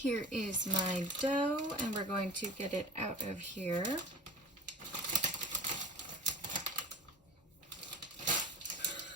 Here is my dough, and we're going to get it out of here.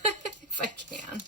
If I can.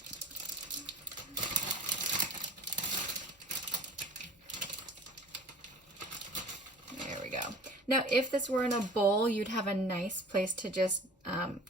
There we go. Now, if this were in a bowl, you'd have a nice place to just,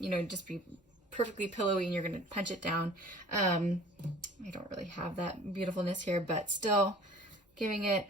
you know, just be perfectly pillowy, and you're going to punch it down. I don't really have that beautifulness here, but still giving it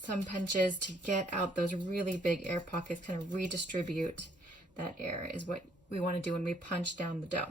some punches to get out those really big air pockets, kind of redistribute that air is what we want to do when we punch down the dough.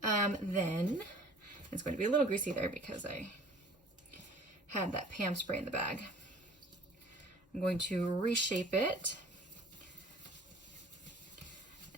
Then it's going to be a little greasy there because I had that Pam spray in the bag. I'm going to reshape it,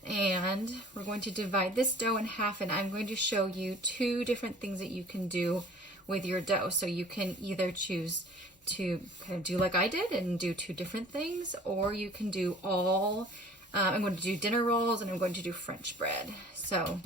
and we're going to divide this dough in half, and I'm going to show you two different things that you can do with your dough. So you can either choose to kind of do like I did and do two different things, or you can do all, I'm going to do dinner rolls and I'm going to do French bread, so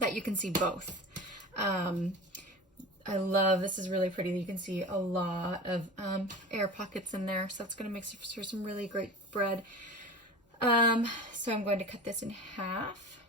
that you can see both. I love, this is really pretty. You can see a lot of air pockets in there, so that's going to make for some really great bread. So I'm going to cut this in half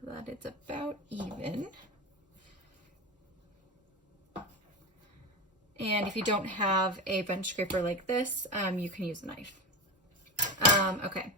so that it's about even. And if you don't have a bench scraper like this, you can use a knife. Okay,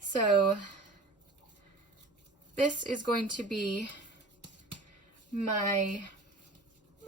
so this is going to be my,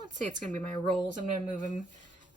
let's say it's going to be my rolls. I'm going to move them,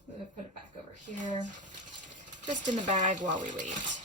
I'm going to put it back over here, just in the bag while we wait.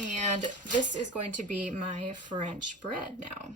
And this is going to be my French bread now.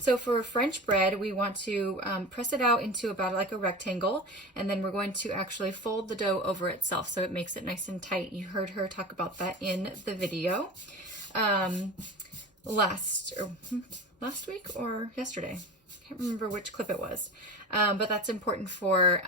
So for French bread, we want to press it out into about like a rectangle, and then we're going to actually fold the dough over itself so it makes it nice and tight. You heard her talk about that in the video last week or yesterday. I can't remember which clip it was, but that's important for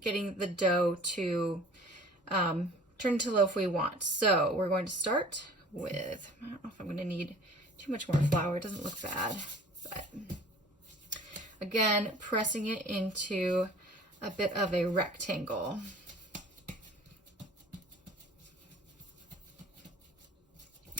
getting the dough to turn into loaf we want. So we're going to start with, I don't know if I'm going to need too much more flour. It doesn't look bad, but again, pressing it into a bit of a rectangle.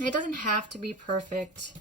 It doesn't have to be perfect,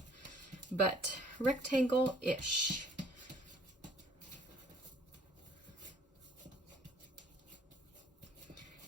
but rectangle-ish.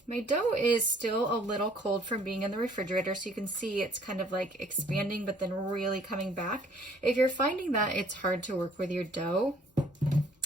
My dough is still a little cold from being in the refrigerator, so you can see it's kind of like expanding but then really coming back. If you're finding that it's hard to work with your dough,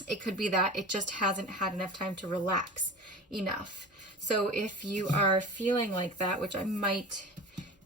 it could be that it just hasn't had enough time to relax enough. So if you are feeling like that, which I might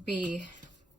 be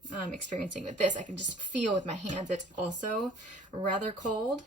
experiencing with this, I can just feel with my hands it's also rather cold.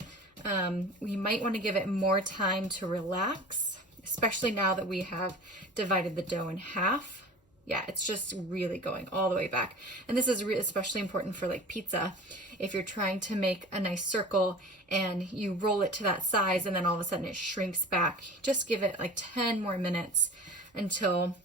We might want to give it more time to relax, especially now that we have divided the dough in half. Yeah, it's just really going all the way back. And this is especially important for like pizza. If you're trying to make a nice circle and you roll it to that size and then all of a sudden it shrinks back, just give it like 10 more minutes until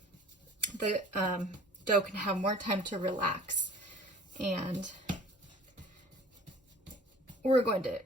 the dough can have more time to relax. And we're going to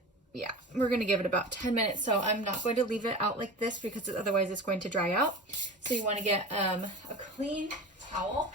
give it about 10 minutes. So I'm not going to leave it out like this because otherwise it's going to dry out. So you want to get a clean towel.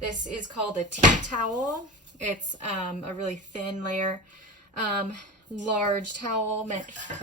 This is called a tea towel. It's a really thin layer, large towel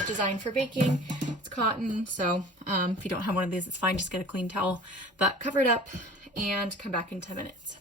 designed for baking. It's cotton, so if you don't have one of these, it's fine. Just get a clean towel, but cover it up and come back in 10 minutes.